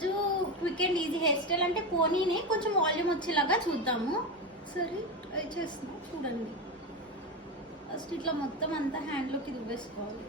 ఈరోజు quick and easy hair style అంటే పోనీని కొంచెం వాల్యూమ్ వచ్చేలాగా చూద్దాము. సరే ట్రై చేస్తున్నాం చూడండి. ఫస్ట్ ఇట్లా మొత్తం అంతా హ్యాండ్లోకి దువ్వేసుకోవాలి.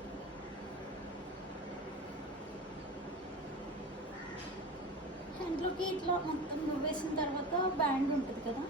హ్యాండ్లోకి ఇట్లా మొత్తం దువ్వేసిన తర్వాత బ్యాండ్ ఉంటుంది కదా,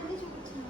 అది చూపించాను.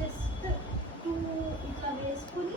జస్ట్ టూ ఇట్లా వేసుకుని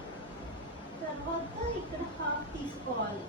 తర్వాత ఇక్కడ హాఫ్ తీసుకోవాలి.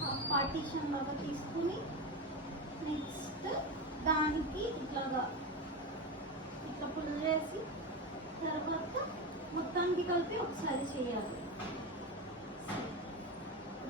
హాఫ్ పార్టీషన్ లాగా తీసుకుని నెక్స్ట్ దానికి ఇట్లాగా ఇట్లా పుల్ చేసి తర్వాత మొత్తానికి కలిపి ఒకసారి చేయాలి.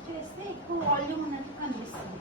చేస్తే ఎక్కువ వాల్యూమ్ ఉన్నట్టు కనిపిస్తుంది.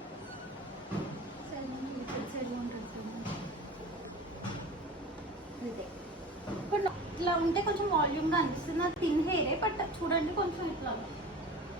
ఇప్పుడు ఇట్లా ఉంటే కొంచెం వాల్యూమ్గా అనిపిస్తుంది. అది థిన్ హెయిరే బట్ చూడండి కొంచెం ఇట్లా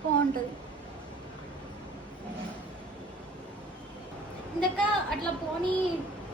బాగుంటుంది. ఇందాక అట్లా పోనీ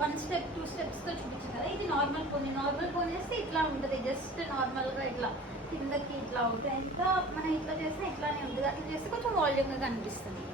1 స్టెప్ 2 స్టెప్స్తో చూపించాను కదా, ఇది నార్మల్ పోనీ. నార్మల్ పోనీ వేస్తే ఇట్లా ఉంటుంది, జస్ట్ నార్మల్గా ఇట్లా కిందకి ఇట్లా అవుతుంది. ఎంత మనం ఇట్లా చేస్తే ఇట్లానే ఉంటుంది. అట్లా చేస్తే కొంచెం వాల్యూమ్గా కనిపిస్తుంది.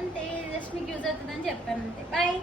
అంతే, జస్ట్ మీకు యూజ్ అవుతుందని చెప్పాను. అంతే, బాయ్.